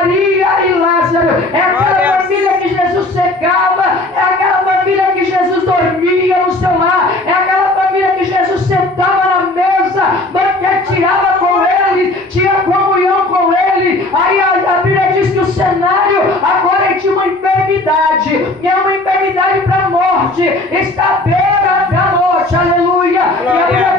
Maria e Lázaro. É aquela família que Jesus secava, é aquela família que Jesus dormia no seu lar, é aquela família que Jesus sentava na mesa, banqueteava com eles, tinha comunhão com eles. Aí a Bíblia diz que o cenário agora é de uma enfermidade, e é uma enfermidade para a morte, está à beira da morte, aleluia. E a Bíblia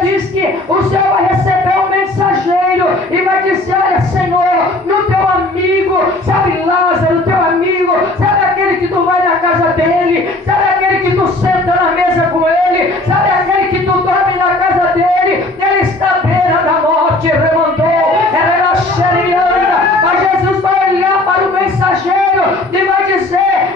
diz que o Senhor vai receber um mensageiro e vai dizer: olha, Senhor, no teu amigo, sabe Lázaro, teu amigo, sabe aquele que tu vai na casa dele, sabe aquele que tu senta na mesa com ele, sabe aquele que tu dorme na casa dele, ele está à beira da morte, remandou, era xeriana. Mas Jesus vai olhar para o mensageiro e vai dizer: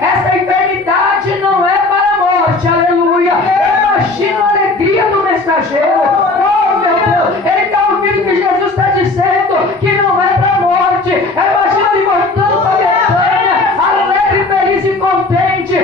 essa enfermidade não é para a morte, aleluia. Imagina a alegria do mensageiro. Oh, meu Deus, ele está ouvindo que Jesus está dizendo que não é para a morte. Imagina ele voltando para Betânia, alegre, feliz e contente,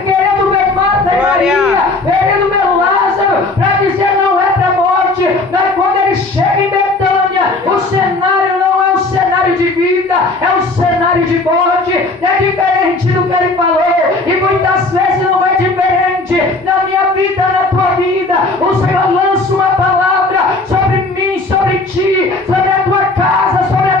querendo ver Marta e Maria, querendo ver Lázaro, para dizer não é para a morte. Mas quando ele chega em Betânia, o cenário não é um cenário de vida, é um cenário de morte. É diferente do que ele falou, e muitas vezes não é diferente na minha vida, na tua vida. O Senhor lança uma palavra sobre mim, sobre ti, sobre a tua casa, sobre a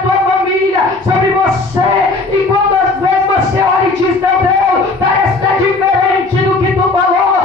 tua família, sobre você, e quando às vezes você olha e diz: meu Deus, parece que é diferente do que tu falou uma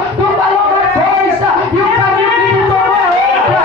coisa e o caminho que tu tomou é outra.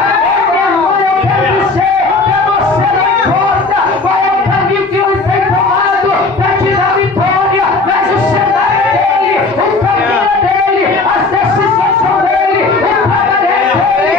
Minha irmã, eu quero dizer para você: não importa qual é o caminho que ele tem tomado para te dar vitória, mas o cenário é dele, o caminho é dele, as decisões são dele, o trabalho é dele.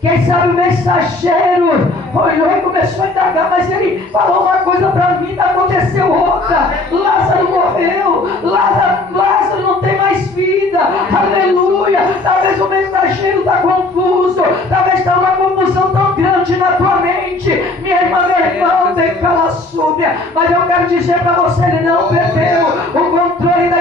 Quem sabe o mensageiro olhou e começou a indagar, mas ele falou uma coisa para mim, aconteceu outra. Lázaro morreu, Lázaro não tem mais vida, aleluia. Talvez o mensageiro está confuso, talvez está uma confusão tão grande na tua mente, minha irmã, meu irmão, tem calaçúbia. Mas eu quero dizer para você: ele não perdeu o controle da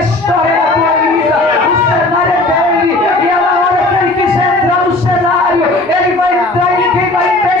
história da tua vida, o cenário é dele, e é na hora que ele quiser entrar no cenário, ele vai entrar e ninguém vai impedir.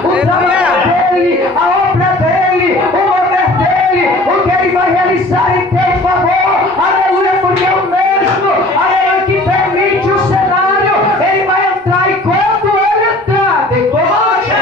O trabalho dele, a obra dele, o mover dele, o que ele vai realizar em teu favor, aleluia. Porque o mesmo, aleluia, que permite o cenário, ele vai entrar, e quando ele entrar, tem glória,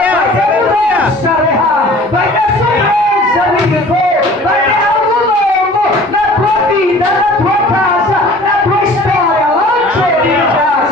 vai ter mudança, vai ter surpresa, vai ter algo novo na tua vida, na tua casa, na tua história.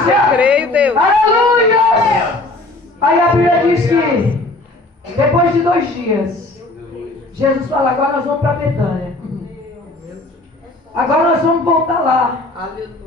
Eu creio, Deus. Aleluia! Aí a Bíblia diz que depois de 2 dias, Jesus fala: agora nós vamos para Betânia. Agora nós vamos voltar lá.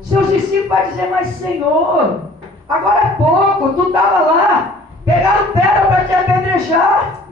Seus discípulos vão dizer: mas Senhor, agora é pouco, tu estava lá, pegaram pedra para te apedrejar,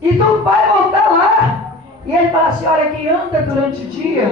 e tu vai voltar lá. E ele fala assim: olha, quem anda durante o dia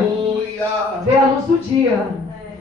vê a luz do dia,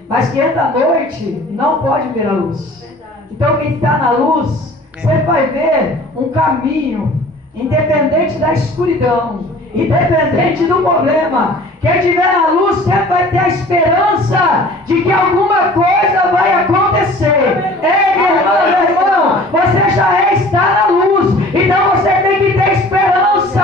mas quem anda à noite não pode ver a luz. Então quem está na luz, você vai ver um caminho, independente da escuridão, independente do problema. Quem estiver na luz sempre vai ter a esperança de que alguma coisa vai acontecer. Ei, minha irmã, meu irmão, você já está na luz, então você tem que ter esperança,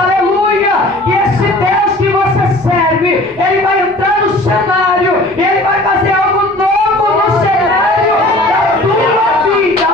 aleluia, que esse Deus que você serve, ele vai entrar no cenário, e ele vai fazer algo novo no cenário da tua vida.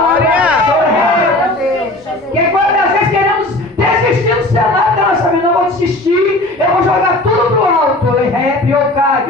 Porque quando às vezes queremos desistir do cenário da nossa vida, não vou desistir, eu vou jogar tudo pro alto, e Deus está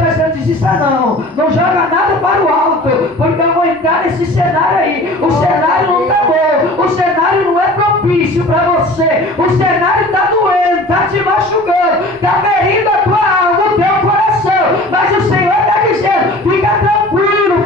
dizendo: desista não joga nada para o alto, porque eu vou entrar nesse cenário aí. O cenário não está bom, o cenário não é propício para você, o cenário está doendo, está te machucando, está ferindo a tua alma, o teu coração, mas o Senhor está dizendo: fica tranquila,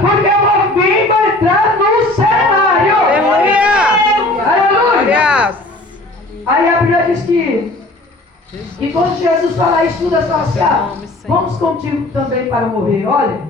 porque eu vou vir e vou entrar no cenário. Aleluia! Aí a Bíblia diz que quando Jesus fala isso, Judas fala assim: vamos contigo também para morrer. Olha,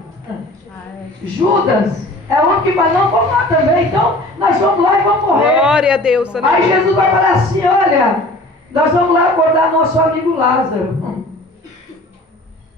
Judas é o que fala: não, vamos lá também, então nós vamos lá e vamos morrer. Glória a Deus. Aí Jesus vai falar assim: olha, nós vamos lá acordar acordar nosso amigo Lázaro.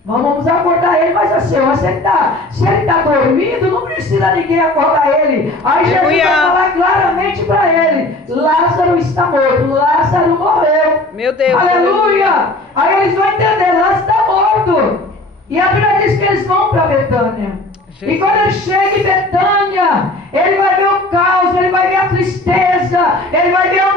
Vamos acordar ele, mas assim, se ele está dormindo, não precisa ninguém acordar ele. Aí Jesus vai falar claramente para ele: Lázaro está morto, Lázaro morreu. Meu Deus. Aleluia! Aí eles vão entender: Lázaro está morto. E a Bíblia diz que eles vão para Betânia. E quando ele chega em Betânia, ele vai ver o caos, ele vai ver a tristeza, ele vai ver a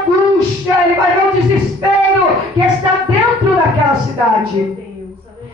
angústia, ele vai ver o desespero que está dentro daquela cidade.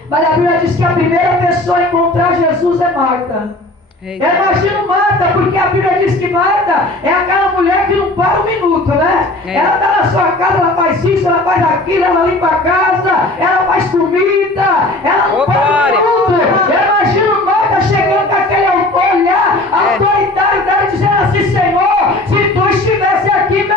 Mas a Bíblia diz que a primeira pessoa a encontrar Jesus é Marta. Eu imagino Marta, porque a Bíblia diz que Marta é aquela mulher que não para um minuto, né? Ela está na sua casa, ela faz isso, ela faz aquilo, ela limpa a casa, ela faz comida, ela não para um minuto. Eu imagino Marta chegando com aquele olhar autoritário dela, dizendo assim: Senhor, se tu estivesse aqui, meu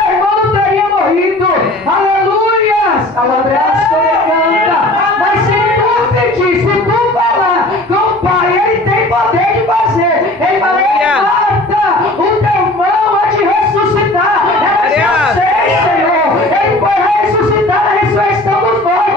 irmão não teria morrido. Aleluia! Alabraço, canta. Mas se tu pedir, se tu falar com o Pai, Ele tem poder de fazer. Ele fala: Marta, o teu irmão há de ressuscitar. Ela diz: eu sei, Senhor. Ele vai ressuscitar na ressurreição dos mortos.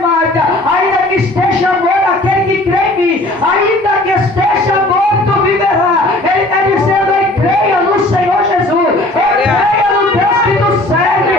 Marta, ainda que esteja morto aquele que crê em mim, ainda que esteja morto, viverá. Ele está dizendo: eu creia no Senhor Jesus. Eu creia no Deus que tu serve.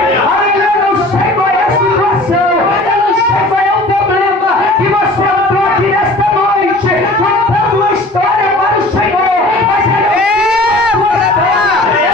Eu não sei qual é a situação. Eu não sei qual é o problema que você entrou aqui nesta noite, contando uma história para o Senhor. Mas Ele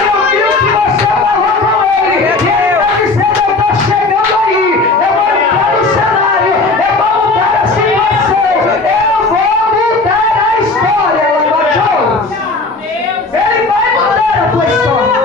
ouviu o que você falou com Ele. E Ele está dizendo: eu estou chegando aí. Eu vou entrar no cenário. Eu vou mudar a situação. Eu vou mudar a história. Ele vai mudar a tua história.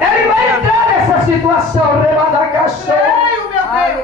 Ele vai entrar nessa situação.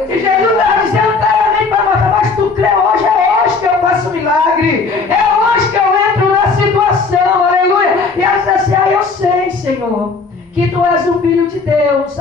E Jesus está dizendo claramente para Marta: mas tu crê hoje? É hoje que eu faço milagre. É hoje que eu entro na situação. Aleluia. E ela diz assim: eu sei, Senhor, que tu és o Filho de Deus.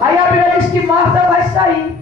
Aí a Bíblia diz que Marta vai sair.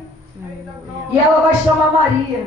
E ela vai chamar Maria.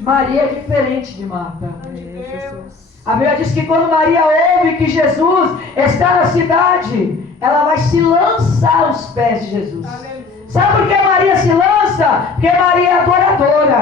Maria é diferente de Marta. A Bíblia diz que quando Maria ouve que Jesus está na cidade, ela vai se lançar aos pés de Jesus. Sabe por que Maria se lança? Porque Maria é adoradora.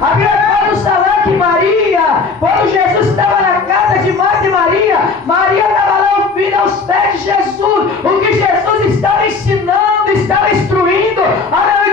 A Bíblia vai nos falar que Maria, quando Jesus estava na casa de Marta e Maria, Maria estava lá ouvindo aos pés de Jesus o que Jesus estava ensinando, estava instruindo.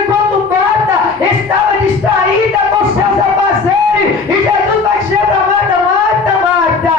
Enquanto Marta estava distraída com seus afazeres, e Jesus vai dizer para Marta: Marta, Marta,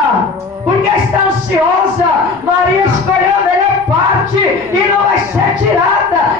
porque está ansiosa. Maria escolheu a melhor parte e não vai ser tirada.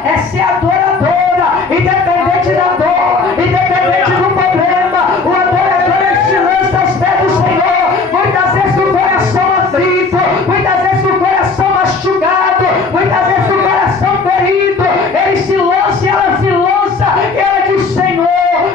É ser adoradora, independente da dor, independente do problema. O adorador, ele se lança aos pés do Senhor. Muitas vezes o coração aflito, muitas vezes o coração machucado, muitas vezes o coração ferido. Ele se lança e ela se lança. E ela diz: Senhor,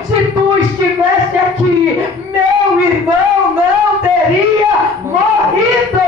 se tu estivesse aqui, meu irmão não teria morrido.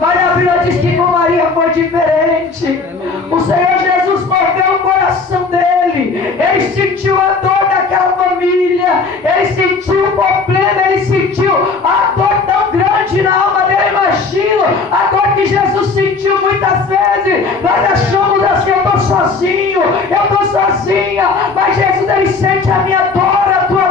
Mas a Bíblia diz que com Maria foi diferente. O Senhor Jesus moveu o coração dele. Ele sentiu a dor daquela família. Ele sentiu o problema. Ele sentiu a dor tão grande na alma dele. Imagino a dor que Jesus sentiu muitas vezes. Nós achamos assim: eu estou sozinho, eu estou sozinha. Mas Jesus, ele sente a minha dor, a tua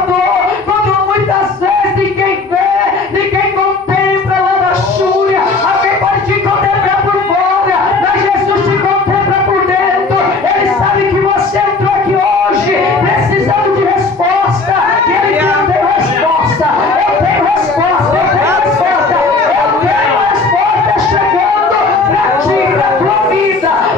dor. Quando muitas vezes ninguém vê, ninguém contempla lá na Xúria. Alguém pode te contemplar por fora, mas Jesus te contempla por dentro. Ele sabe que você entrou aqui hoje precisando de resposta. E ele diz: eu tenho resposta, eu tenho resposta, eu tenho resposta. Eu tenho resposta chegando para ti, para a tua vida,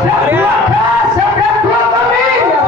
para a tua casa, para a tua família.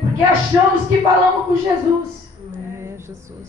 Porque achamos que falamos com Jesus.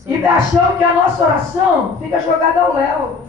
E achamos que a nossa oração fica jogada ao léu.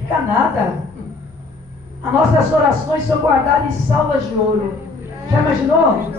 Fica nada. As nossas orações são guardadas em salvas de ouro. Já imaginou?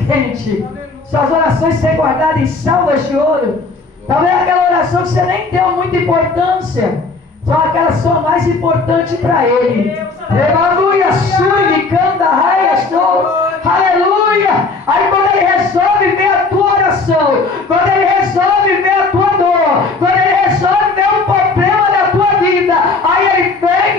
Gente, suas orações são guardadas em salvas de ouro. Talvez aquela oração que você nem deu muita importância, só aquela são mais importante para Ele. Aleluia, suri, canta, raia, estou. Aleluia. Aí quando Ele resolve ver a tua oração, situação, quando Ele resolve ver a tua dor, quando Ele resolve ver um problema da tua vida, aí Ele vem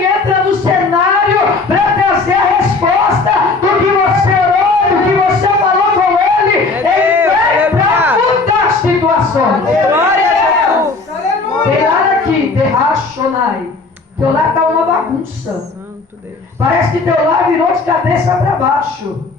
e entra no cenário para trazer a resposta do que você orou, do que você falou com Ele. Ele vem para mudar situações. Glória a Deus. Tem lar aqui, Terrachonai. Teu lar está uma bagunça. Santo Deus. Parece que teu lar virou de cabeça para baixo.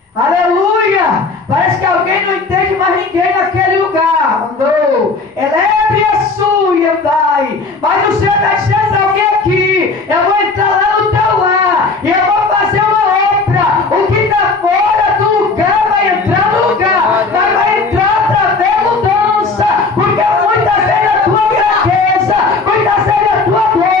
Aleluia! Parece que alguém não entende mais ninguém naquele lugar. Não. Elebre a sua e vai. Mas o Senhor está dizendo alguém aqui. Eu vou entrar lá no teu lar. E eu vou fazer uma obra. O que está fora do lugar vai entrar no lugar. Mas vai entrar para ver mudança. Porque muitas vezes a tua fraqueza, muitas vezes a tua dor,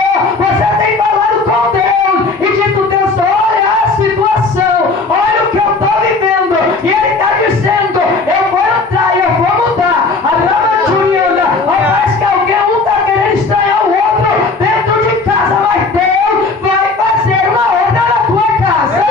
você tem falado com Deus e dito, Deus, olha a situação, olha o que eu estou vivendo. E Ele está dizendo, eu vou entrar e eu vou mudar. A Rama Juliana, parece que alguém está querendo estranhar o outro dentro de casa, mas Deus vai fazer uma obra na tua casa.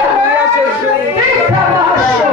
Fica macho.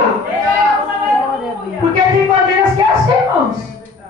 Porque tem maneiras que é assim, irmãos.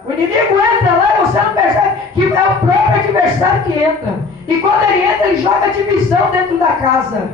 O inimigo entra lá e você não percebe que é o próprio adversário que entra. E quando ele entra, ele joga divisão dentro da casa.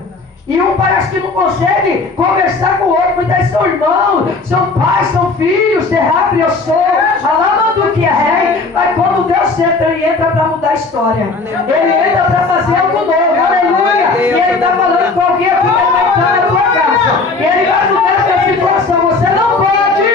E um parece que não consegue conversar com o outro. Muitas vezes são irmãos, são pais, são filhos. Derrape, eu sou. Alama que é rei. Mas quando Deus entra, Ele entra para mudar a história. Ele entra para fazer algo novo. Aleluia. E Ele está falando com alguém aqui que vai entrar na tua casa. E Ele vai mudar a tua situação. Você não pode,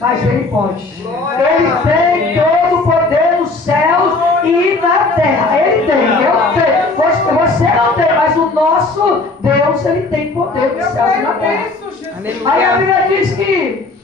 mas Ele pode. Ele tem todo o poder nos céus e na terra. Ele tem, eu tenho. Você não tem, mas o nosso Deus, Ele tem poder nos céus e na terra. Aí a Bíblia diz que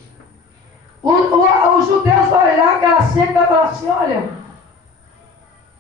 os judeus vão olhar aquela cena e vão falar assim, olha,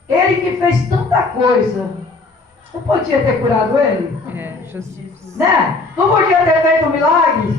Ele que fez tanta coisa, não podia ter curado ele? Jesus. Né? Não podia ter feito um milagre?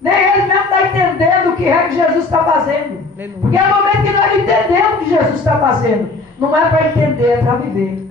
Nem ele mesmo está entendendo o que é que Jesus está fazendo. Porque é o momento que nós entendemos o que Jesus está fazendo. Não é para entender, é para viver.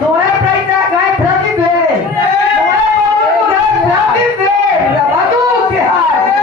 Não é para indagar, é para viver. Não é para murmurar, é para viver.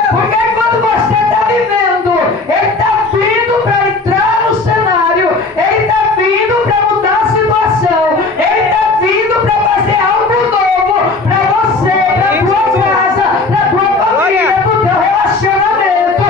Porque quando você está vivendo, Ele está vindo para entrar no cenário. Ele está vindo para mudar a situação. Ele está vindo para fazer algo novo para você, para a tua casa, para a tua família, para o teu relacionamento.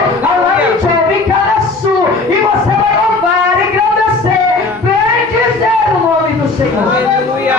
E você vai louvar e engrandecer. Vem dizer o nome do Senhor. Aleluia.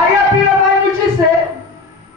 Aí a Bíblia vai nos dizer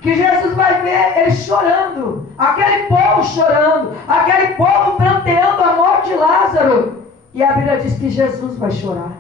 que Jesus vai ver ele chorando, aquele povo chorando, aquele povo pranteando a morte de Lázaro. E a Bíblia diz que Jesus vai chorar.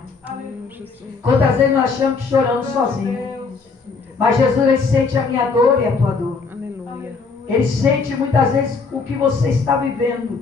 Quantas vezes nós achamos que choramos sozinhos, mas Jesus, Ele sente a minha dor e a tua dor. Aleluia. Ele sente muitas vezes o que você está vivendo.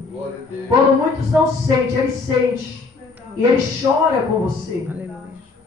Quando muitos não sentem, Ele sente. E Ele chora com você.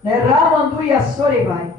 Ramandu e Assorebai.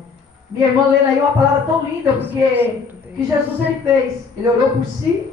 Minha irmã lendo aí uma palavra tão linda, porque que Jesus Ele fez. Ele orou por si,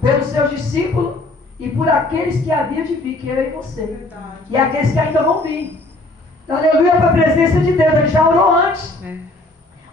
pelos seus discípulos e por aqueles que haviam de vir, que eu e você. E aqueles que ainda vão vir. Aleluia para a presença de Deus. Ele já orou antes.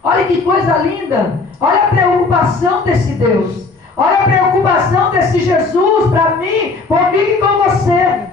Olha que coisa linda. Olha a preocupação desse Deus. Olha a preocupação desse Jesus para mim, comigo e com você.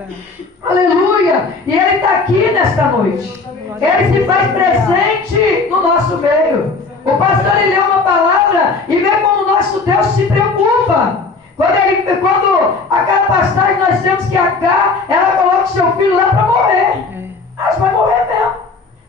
Aleluia. E Ele está aqui nesta noite. Ele se faz presente no nosso meio. O pastor, ele lê uma palavra e vê como o nosso Deus se preocupa. Quando aquela passagem nós temos que Agar, ela coloca o seu filho lá para morrer. Você vai morrer mesmo.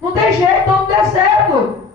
Não tem jeito, estou no deserto.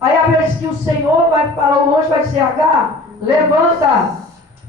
Aí a Bíblia diz que o Senhor vai para o anjo, vai dizer, Agar, levanta,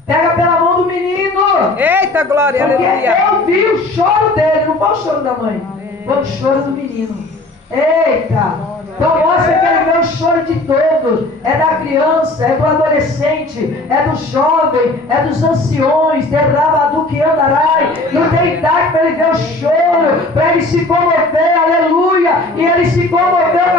pega pela mão do menino. Eita, glória, porque aleluia. eu vi o choro dele, não foi o choro da mãe, foi o choro do menino. Eita! Então mostra que ele vê o choro de todos. É da criança, é do adolescente, é do jovem, é dos anciões, derraba que andarai. Não tem idade para ele ver o choro, para ele se comover, aleluia. E ele se comoveu com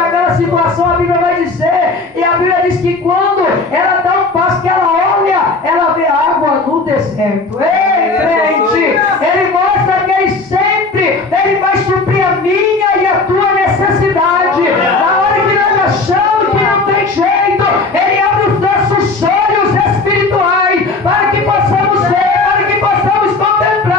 aquela situação, a Bíblia vai dizer. E a Bíblia diz que quando ela dá um passo, que ela olha, ela vê água no deserto. Ei, crente! Ele mostra que ele sempre, ele vai suprir a minha e a tua necessidade. Na hora que nós achamos que não tem jeito, Ele abre os nossos olhos espirituais para que possamos ver, para que possamos contemplar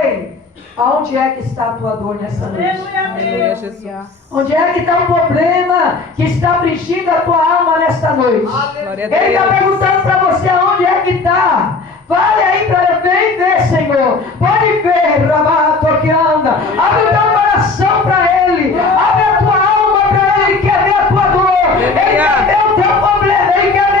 Ei, aonde é que está a tua dor nessa noite? Aleluia, Jesus. Onde é que está o problema que está afligindo a tua alma nesta noite? Glória a Ele está Deus. perguntando para você aonde é que está. Fale aí para ele, vem ver, Senhor. Pode ver, Rabato que anda. Abre o teu coração para ele. Abre a tua alma para ele. Ele quer ver a tua dor. Ele quer ver o teu problema. Ele quer ver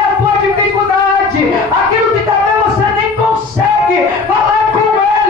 a tua dificuldade. Aquilo que talvez você nem consegue falar com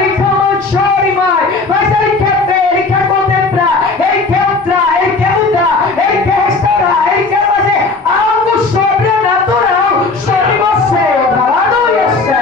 ele. Não chore mais. Mas ele quer ver, ele quer contemplar. Ele quer entrar, ele quer mudar. Ele quer restaurar. Ele quer fazer algo sobrenatural sobre você. Aleluia, Senhor.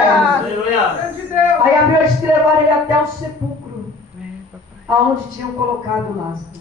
Aí abriu a estrela e levaram ele até o sepulcro, aonde tinham colocado Lázaro.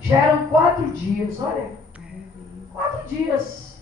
Já eram 4 dias, olha. 4 dias.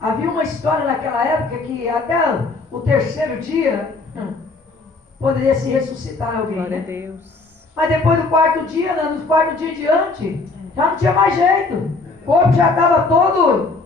Havia uma história naquela época que até o terceiro dia poderia se ressuscitar alguém. Glória a Né? Deus. Mas depois do 4º dia, né, nos 4 dias diante, já não tinha mais jeito. O corpo já estava todo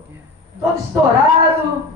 estourado.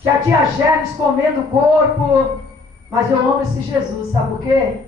Já tinha germes comendo o corpo. Mas eu amo esse Jesus, sabe por quê?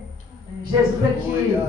Jesus aqui,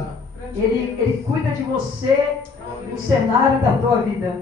ele cuida de você no cenário da tua vida.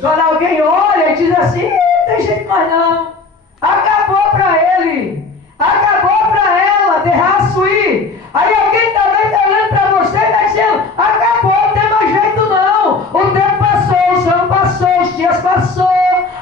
Quando alguém olha e diz assim, tem jeito mais não. Acabou para ele. Acabou para ela, derraço ir. Aí alguém também está olhando para você e está dizendo, acabou, não tem mais jeito não. O tempo passou, o ano passou, os dias passou.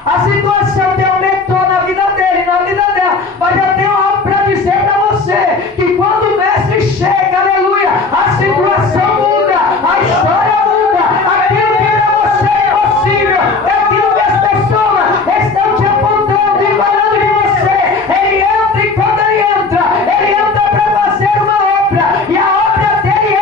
A situação deu aumentou na vida dele, na vida dela. Mas eu tenho algo para dizer para você, que quando o mestre chega, aleluia, a situação muda, a história muda. Aquilo que para você é impossível, é aquilo que as pessoas estão te apontando e falando de você. Ele entra e quando ele entra para fazer uma obra. E a obra dele é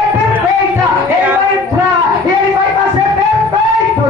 perfeita. Ele vai entrar e ele vai fazer perfeito.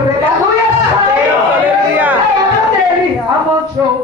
Aleluia, amontou.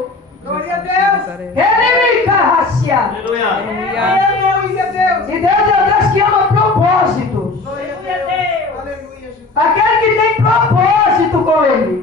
Glória a Deus. Ele me carracia. Aleluia, Deus. E Deus é um Deus que ama propósitos. Glória a Deus. Aleluia, Jesus. Aquele que tem propósito com ele.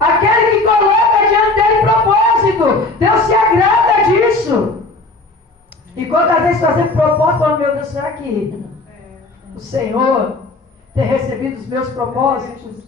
Aquele que coloca diante dele propósito. Deus se agrada disso. E quantas vezes fazemos propósito, falando, meu Deus, será que o Senhor tem recebido os meus propósitos?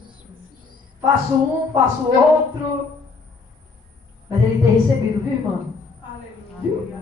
Faço um, faço outro. Mas ele tem recebido, viu, irmão? Aleluia.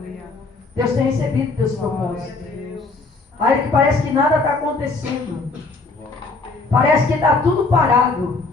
Deus tem recebido teus propósitos. Aí que parece que nada está acontecendo. Parece que está tudo parado.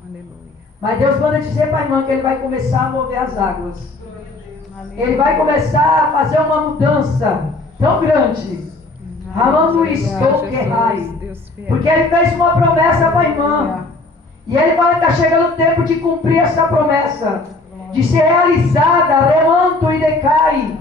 Mas Deus manda dizer para a irmã que ele vai começar a mover as águas. Ele vai começar a fazer uma mudança tão grande. Ramando estou que rai. Porque ele fez uma promessa para a irmã. E ele fala que está chegando o tempo de cumprir essa promessa. De ser realizada, remanto e decai.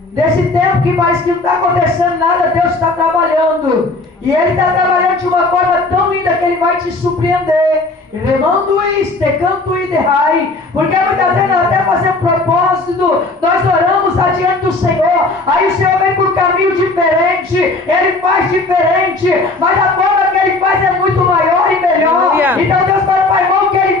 Desse tempo que parece que não está acontecendo nada, Deus está trabalhando. E Ele está trabalhando de uma forma tão linda que Ele vai te surpreender. Remando isto, canto e derrai. Porque muitas vezes nós até fazemos propósito, nós oramos adiante do Senhor. Aí o Senhor vem por um caminho diferente, Ele faz diferente. Mas a forma que Ele faz é muito maior e melhor. Então Deus fala para o irmão o que Ele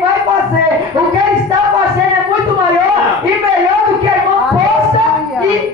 vai fazer. O que Ele está fazendo é muito maior e melhor do que a irmã possa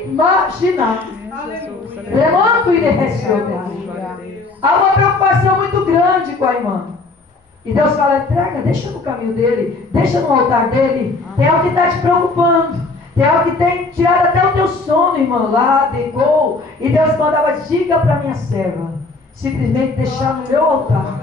imaginar. Remando e derrai. Há uma preocupação muito grande com a irmã. E Deus fala, entrega, deixa no caminho dele, deixa no altar dele. Tem algo que está te preocupando. Tem algo que tem tirado até o teu sono, irmã, lá, decou. E Deus mandava, diga para minha serva, simplesmente deixar no meu altar.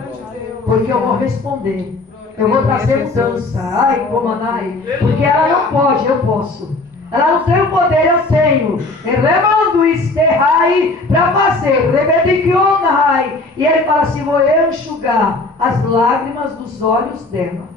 Porque eu vou responder. Eu vou trazer mudança. Ai, comanai. Porque ela não pode, eu posso. Ela não tem o poder, eu tenho. Remando esterrai para fazer. Rebedicionai. E ele fala assim: vou eu enxugar as lágrimas dos olhos dela.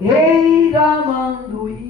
Eiramandui.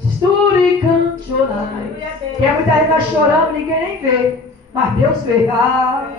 Sturicantionai. Que é muita gente está chorando, ninguém nem vê. Mas Deus vê. Está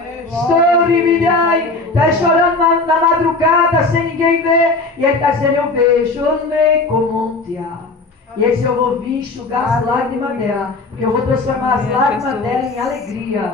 chorando na madrugada sem ninguém ver. E ele está dizendo: eu vejo, ne comontia. E esse eu vou vir enxugar as lágrimas dela. Porque eu vou transformar as lágrimas dela em alegria.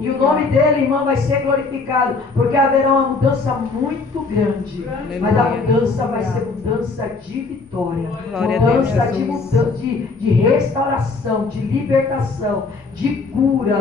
E o nome dele, irmã, vai ser glorificado. Porque haverá uma mudança muito grande. Mas a mudança vai ser mudança de vitória. Mudança de restauração, de libertação, de cura.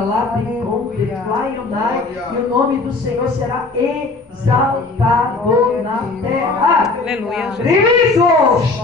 E o nome do Senhor será exaltado na terra. Aleluia, Jesus,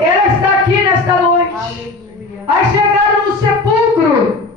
Ele está aqui nesta noite. Aí chegaram no sepulcro.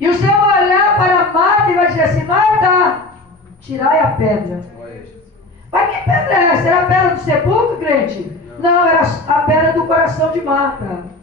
E o Senhor vai olhar para Marta e vai dizer assim: Marta, tirai a pedra. Mas que pedra é essa? Era a pedra do sepulcro, crente? Não, era a pedra do coração de Marta.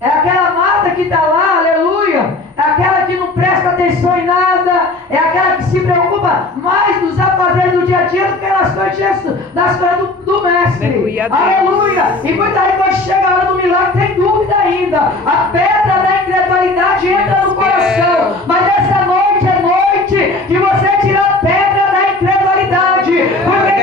É aquela Marta que está lá, aleluia. É aquela que não presta atenção em nada. É aquela que se preocupa mais nos afazeres do dia a dia do que nas coisas do mestre. Aleluia. E muita gente, quando chega a hora do milagre, tem dúvida ainda. A pedra da incredulidade entra no coração. Mas essa noite é noite de você tirar a pedra da incredulidade. Porque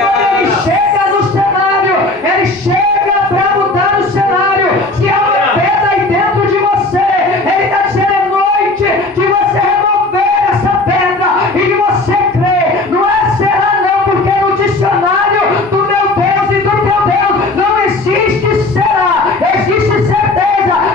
quando ele chega no cenário, ele chega para mudar o cenário. Se há uma pedra aí dentro de você, ele está dizendo: é noite de você remover essa pedra e de você crer. Não é será não, porque no dicionário do meu Deus e do teu Deus não existe será, existe certeza.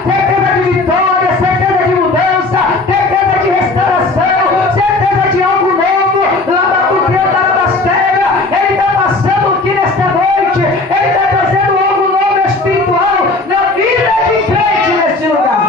Certeza de vitória, certeza de mudança, certeza de restauração, certeza de algo novo. Lá do Deus das pedras, ele está passando aqui nesta noite. Ele está trazendo algo novo espiritual na vida de crente nesse lugar.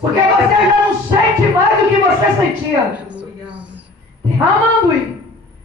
Porque você já não sente mais do que você sentia. Amando.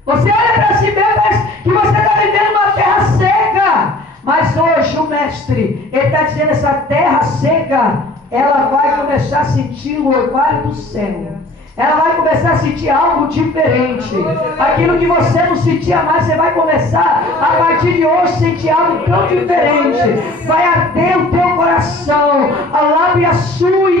Você olha para si mesmo, parece que você está vivendo uma terra seca. Mas hoje o mestre, ele está dizendo: essa terra seca, ela vai começar a sentir o orvalho do céu. Ela vai começar a sentir algo diferente. Aquilo que você não sentia mais, você vai começar a partir de hoje sentir algo tão diferente. Vai arder o teu coração. A lábia sua e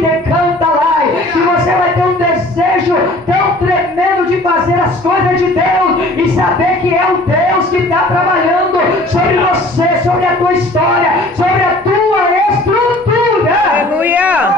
decanta lá. E você vai ter um desejo tão tremendo de fazer as coisas de Deus e saber que é o Deus que está trabalhando sobre você, sobre a tua história, sobre a tua estrutura. Aleluia.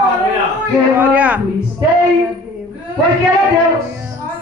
Porque Ele é Deus.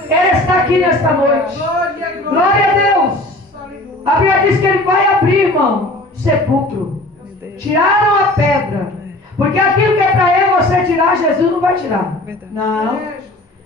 Ele está aqui nesta noite. Glória a Deus. A Bíblia diz que Ele vai abrir, irmão, sepulcro. Tiraram a pedra. Porque aquilo que é para eu você tirar, Jesus não vai tirar. Não.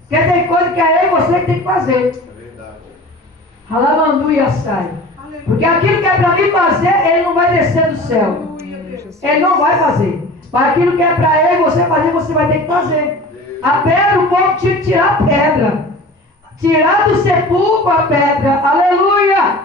Porque tem coisa que é eu e você que tem que fazer. Alamandu e assai. Porque aquilo que é para mim fazer, Ele não vai descer do céu. Ele não vai fazer. Mas aquilo que é para eu e você fazer, você vai ter que fazer. A pedra, o povo tinha que tirar a pedra. Tirar do sepulcro a pedra. Aleluia.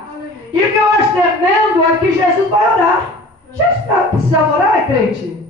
E o que eu acho tremendo é que Jesus vai orar. Jesus precisa orar, crente?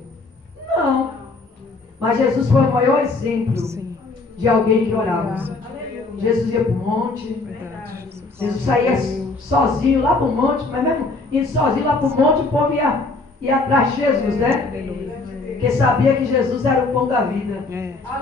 Não. Mas Jesus foi o maior exemplo de alguém que orava. Jesus ia para o monte. Jesus saía sozinho lá para o monte. Mas mesmo indo sozinho lá para o monte, o povo ia atrás de Jesus, né? Porque sabia que Jesus era o pão da vida.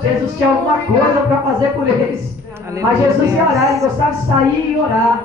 Jesus tinha alguma coisa para fazer por eles. Mas Jesus ia orar, ele gostava de sair e orar.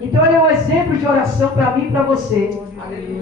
Então ele é um exemplo de oração para mim e para você.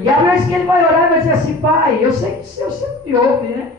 E a vez que ele vai orar, ele vai dizer assim: Pai, eu sei que você me ouve, né?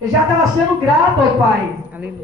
Ele já estava sendo grato ao Pai.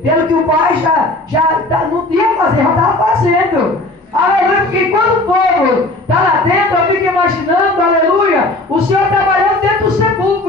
Pelo que o Pai já não ia fazer, já estava fazendo. Aleluia, porque quando o povo está lá dentro, eu fico imaginando, aleluia, o Senhor trabalhando dentro do sepulcro.